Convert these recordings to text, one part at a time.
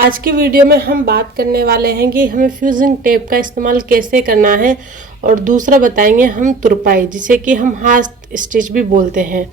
आज की वीडियो में हम बात करने वाले हैं कि हमें फ्यूजिंग टेप का इस्तेमाल कैसे करना है और दूसरा बताएंगे हम तुरपाई, जिसे कि हम हाथ स्टिच भी बोलते हैं।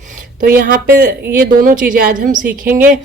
तो यहाँ पे ये दोनों चीज़ें आज हम सीखेंगे।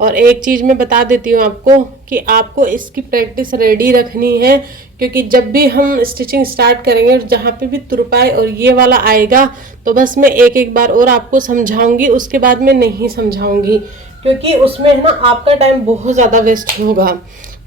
और एक चीज़ मैं बता देती हूँ आपको कि आपको इसकी प्रैक्टिस रेडी रखनी है, क्योंकि जब भी हम स्टिचिंग स्टार्ट करेंगे और जहाँ पे भी तुरपाई और ये वाला आएगा तो बस मैं एक एक बार और आपको समझाऊंगी, उसके बाद मैं नहीं समझाऊंगी, क्योंकि उसमें है ना आपका टाइम बहुत ज़्यादा वेस्ट होगा।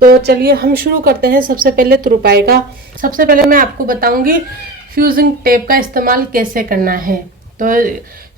तो चलिए हम शुरू करते हैं। सबसे पहले तुरपाई का। सबसे पहले मैं आपको बताऊंगी फ्यूजिंग टेप का इस्तेमाल कैसे करना है। तो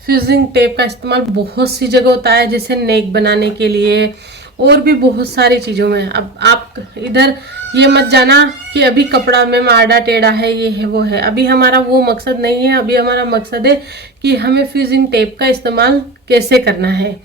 फ्यूजिंग टेप का इस्तेमाल बहुत सी जगह होता है, जैसे नेक बनाने के लिए और भी बहुत सारी चीज़ों में। अब आप इधर ये मत जाना कि अभी कपड़ा में आड़ा टेढ़ा है, ये है वो है। अभी हमारा वो मकसद नहीं है। अभी हमारा मकसद है कि हमें फ्यूजिंग टेप का इस्तेमाल कैसे करना है।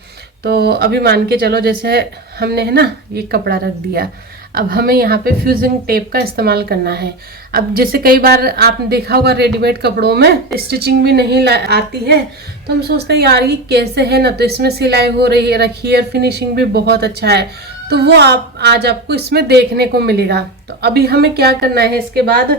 तो अभी मान के चलो, जैसे हमने है ना ये कपड़ा रख दिया, अब हमें यहाँ पे फ्यूजिंग टेप का इस्तेमाल करना है। अब जैसे कई बार आपने देखा होगा रेडीमेड कपड़ों में स्टिचिंग भी नहीं आती है, तो हम सोचते हैं यार ये कैसे है ना, तो इसमें सिलाई हो रही है, रखी है, फिनिशिंग भी बहुत अच्छा है। तो वो आज आपको इसमें देखने को मिलेगा। तो अभी हमें क्या करना है, इसके बाद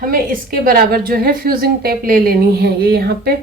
हमें इसके बराबर जो है फ्यूजिंग टेप ले लेनी है। ये यहाँ पे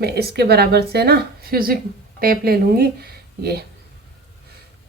मैं इसके बराबर से ना फ्यूजिंग टेप ले लूँगी, ये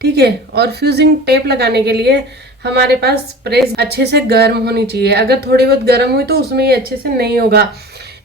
ठीक है। और फ्यूजिंग टेप लगाने के लिए हमारे पास प्रेस अच्छे से गर्म होनी चाहिए। अगर थोड़ी बहुत गर्म हुई तो उसमें ये अच्छे से नहीं होगा।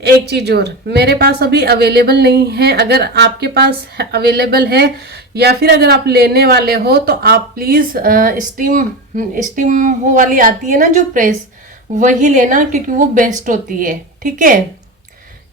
एक चीज और, मेरे पास अभी अवेलेबल नहीं है। अगर आपके पास अवेलेबल है या फिर अगर आप लेने वाले हो तो आप प्लीज स्टीम हो वाली आती है ना जो प्रेस, वही लेना, क्योंकि वो बेस्ट होती है। ठीक है,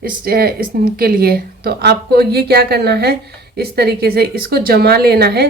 इसके लिए तो आपको ये क्या करना है, इस तरीके से इसको जमा लेना है।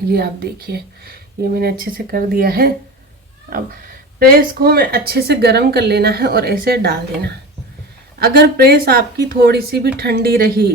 ये आप देखिए, ये मैंने अच्छे से कर दिया है। अब प्रेस को हमें अच्छे से गर्म कर लेना है और ऐसे डाल देना। अगर प्रेस आपकी थोड़ी सी भी ठंडी रही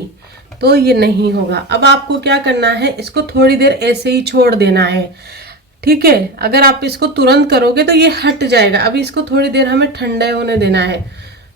तो ये नहीं होगा। अब आपको क्या करना है, इसको थोड़ी देर ऐसे ही छोड़ देना है। ठीक है, अगर आप इसको तुरंत करोगे तो ये हट जाएगा। अभी इसको थोड़ी देर हमें ठंडा होने देना है।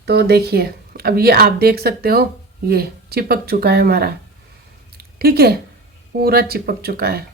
तो देखिए, अब ये आप देख सकते हो, ये चिपक चुका है हमारा। ठीक है, पूरा चिपक चुका है,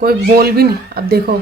कोई बोल भी नहीं। अब देखो,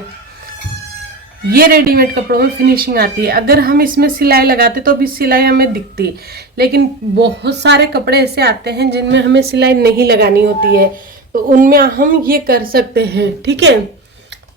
ये रेडीमेड कपड़ों में फिनिशिंग आती है। अगर हम इसमें सिलाई लगाते तो भी सिलाई हमें दिखती, लेकिन बहुत सारे कपड़े ऐसे आते हैं जिनमें हमें सिलाई नहीं लगानी होती है, तो उनमें हम ये कर सकते हैं। ठीक है,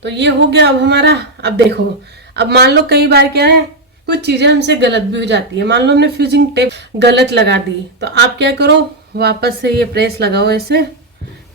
तो ये हो गया अब हमारा। अब देखो, अब मान लो कई बार क्या है, कुछ चीजें हमसे गलत भी हो जाती है। मान लो हमने फ्यूजिंग टेप गलत लगा दी, तो आप क्या करो, वापस से ये प्रेस लगाओ ऐसे।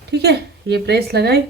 ठीक है, ये प्रेस लगाई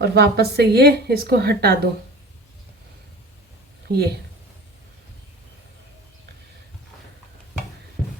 और वापस से ये इसको हटा दो। ये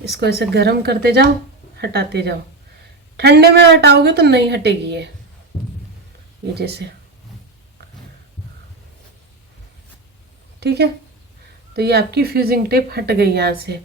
इसको ऐसे गर्म करते जाओ, हटाते जाओ। ठंडे में हटाओगे तो नहीं हटेगी ये जैसे। ठीक है, तो ये आपकी फ्यूजिंग टेप हट गई यहाँ से।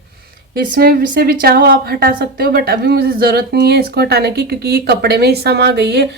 इसमें से भी चाहो आप हटा सकते हो, बट अभी मुझे ज़रूरत नहीं है इसको हटाने की, क्योंकि ये कपड़े में ही समा गई है।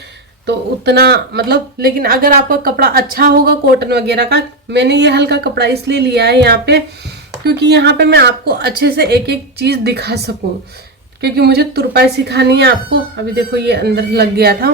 तो उतना मतलब, लेकिन अगर आपका कपड़ा अच्छा होगा कॉटन वगैरह का, मैंने ये हल्का कपड़ा इसलिए लिया है यहाँ पे, क्योंकि यहाँ पे मैं आपको अच्छे से एक एक चीज़ दिखा सकूँ, क्योंकि मुझे तुरपाई सिखानी है आपको। अभी देखो ये अंदर लग गया था।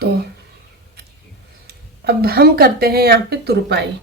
तो अब हम करते हैं यहाँ पे तुरपाई।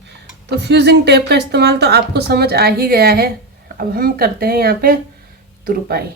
तो फ्यूजिंग टेप का इस्तेमाल तो आपको समझ आ ही गया है। अब हम करते हैं यहाँ पे तुरपाई।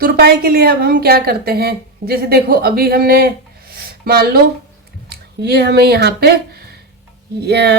तुरपाई के लिए अब हम क्या करते हैं, जैसे देखो अभी हमने मान लो ये हमें यहाँ पे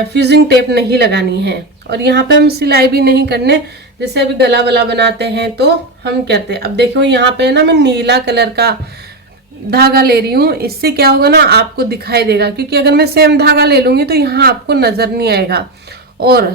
फ्यूजिंग टेप नहीं लगानी है और यहाँ पे हम सिलाई भी नहीं करने। जैसे अभी गला वला बनाते हैं तो हम कहते हैं, अब देखो यहाँ पे ना मैं नीला कलर का धागा ले रही हूँ। इससे क्या होगा ना, आपको दिखाई देगा, क्योंकि अगर मैं सेम धागा ले लूंगी तो यहाँ आपको नजर नहीं आएगा। और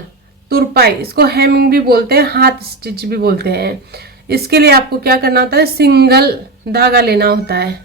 तुरपाई, इसको हेमिंग भी बोलते हैं, हाथ स्टिच भी बोलते हैं। इसके लिए आपको क्या करना होता है, सिंगल धागा लेना होता है,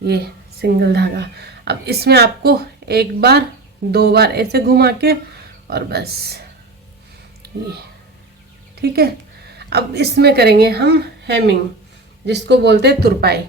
ये सिंगल धागा। अब इसमें आपको एक बार दो बार ऐसे घुमा के और बस ये। ठीक है, अब इसमें करेंगे हम हेमिंग, जिसको बोलते हैं तुरपाई।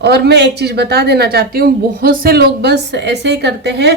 और मैं एक चीज बता देना चाहती हूँ, बहुत से लोग बस ऐसे ही करते हैं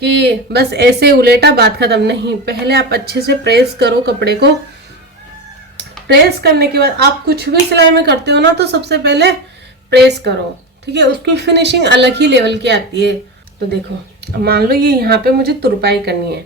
कि बस ऐसे उलेटा बात खत्म। नहीं, पहले आप अच्छे से प्रेस करो कपड़े को। प्रेस करने के बाद आप कुछ भी सिलाई में करते हो ना, तो सबसे पहले प्रेस करो। ठीक है, उसकी फिनिशिंग अलग ही लेवल की आती है। तो देखो, अब मान लो ये यहाँ पे मुझे तुरपाई करनी है,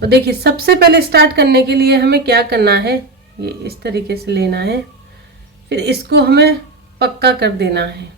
तो देखिए सबसे पहले स्टार्ट करने के लिए हमें क्या करना है, ये इस तरीके से लेना है, फिर इसको हमें पक्का कर देना है।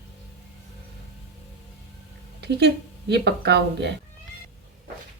ठीक है, ये पक्का हो गया है।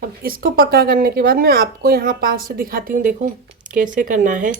अब इसको पक्का करने के बाद मैं आपको यहाँ पास से दिखाती हूँ, देखो कैसे करना है।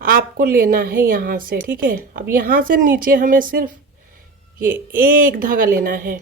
आपको लेना है यहाँ से, ठीक है। अब यहाँ से नीचे हमें सिर्फ ये एक धागा लेना है।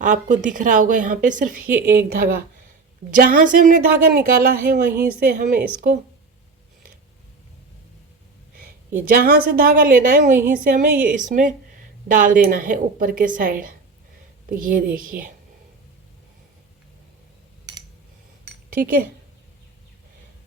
आपको दिख रहा होगा यहाँ पे सिर्फ ये एक धागा, जहाँ से हमने धागा निकाला है वहीं से हमें इसको, ये जहाँ से धागा लेना है वहीं से हमें ये इसमें डाल देना है ऊपर के साइड। तो ये देखिए, ठीक है।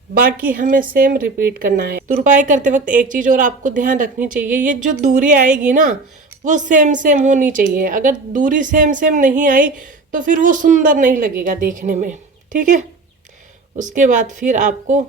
बाकी हमें सेम रिपीट करना है। तुरपाई करते वक्त एक चीज़ और आपको ध्यान रखनी चाहिए, ये जो दूरी आएगी ना वो सेम सेम होनी चाहिए। अगर दूरी सेम सेम नहीं आई तो फिर वो सुंदर नहीं लगेगा देखने में, ठीक है। उसके बाद फिर आपको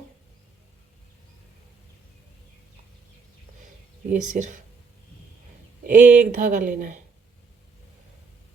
ये सिर्फ एक धागा लेना है।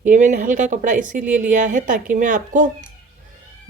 ये मैंने हल्का कपड़ा इसीलिए लिया है ताकि मैं आपको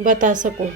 बता सकूं।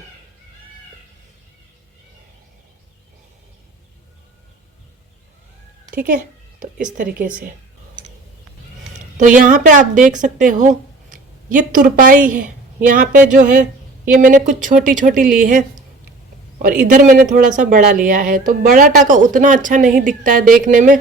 ठीक है, तो इस तरीके से। तो यहाँ पे आप देख सकते हो ये तुरपाई है। यहाँ पे जो है ये मैंने कुछ छोटी छोटी ली है और इधर मैंने थोड़ा सा बड़ा लिया है। तो बड़ा टाका उतना अच्छा नहीं दिखता है देखने में,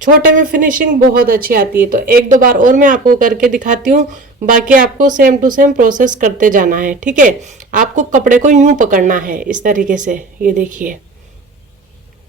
छोटे में फिनिशिंग बहुत अच्छी आती है। तो एक दो बार और मैं आपको करके दिखाती हूँ, बाकी आपको सेम टू सेम प्रोसेस करते जाना है। ठीक है, आपको कपड़े को यूं पकड़ना है इस तरीके से, ये देखिए,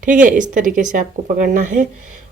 ठीक है। इस तरीके से आपको पकड़ना है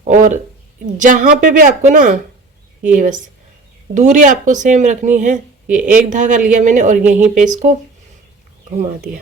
और जहाँ पे भी आपको ना, ये बस दूरी आपको सेम रखनी है। ये एक धागा लिया मैंने और यहीं पे इसको घुमा दिया,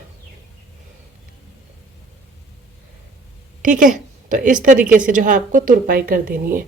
ठीक है। तो इस तरीके से जो है आपको तुरपाई कर देनी है।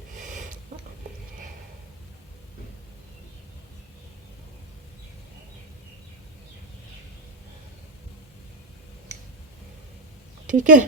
ठीक है,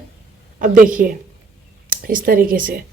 अब देखिए इस तरीके से।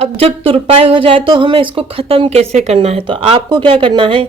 अब जब तुरपाई हो जाए तो हमें इसको ख़त्म कैसे करना है, तो आपको क्या करना है,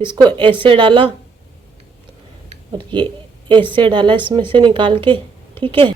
इसको ऐसे डाला और ये ऐसे डाला इसमें से निकाल के, ठीक है।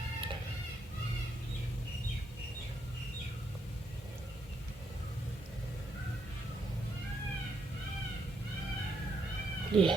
ये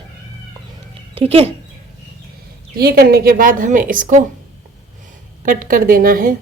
ठीक है, ये करने के बाद हमें इसको कट कर देना है।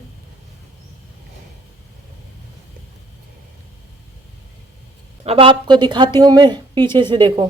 अब आपको दिखाती हूँ मैं पीछे से, देखो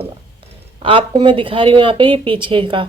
अब आपको मैं दिखा रही हूँ यहाँ पे ये पीछे का।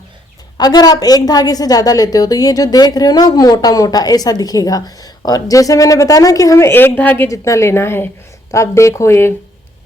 अगर आप एक धागे से ज़्यादा लेते हो तो ये जो देख रहे हो ना मोटा मोटा ऐसा दिखेगा, और जैसे मैंने बताया ना कि हमें एक धागे जितना लेना है, तो आप देखो ये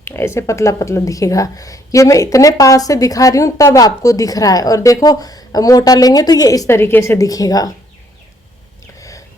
ऐसे पतला पतला दिखेगा। ये मैं इतने पास से दिखा रही हूँ तब आपको दिख रहा है, और देखो मोटा लेंगे तो ये इस तरीके से दिखेगा।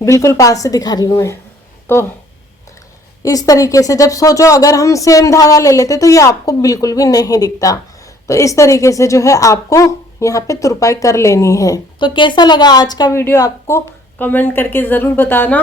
बिल्कुल पास से दिखा रही हूँ मैं। तो इस तरीके से जब सोचो अगर हम सेम धागा ले लेते तो ये आपको बिल्कुल भी नहीं दिखता। तो इस तरीके से जो है आपको यहाँ पे तुरपाई कर लेनी है। तो कैसा लगा आज का वीडियो आपको कमेंट करके ज़रूर बताना।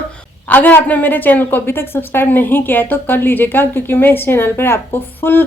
अगर आपने मेरे चैनल को अभी तक सब्सक्राइब नहीं किया है तो कर लीजिएगा, क्योंकि मैं इस चैनल पर आपको फुल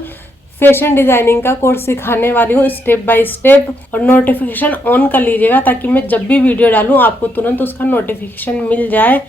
फैशन डिजाइनिंग का कोर्स सिखाने वाली हूँ स्टेप बाय स्टेप। और नोटिफिकेशन ऑन कर लीजिएगा ताकि मैं जब भी वीडियो डालूँ आपको तुरंत उसका नोटिफिकेशन मिल जाए।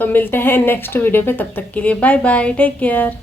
तो मिलते हैं नेक्स्ट वीडियो पे, तब तक के लिए बाय बाय, टेक केयर।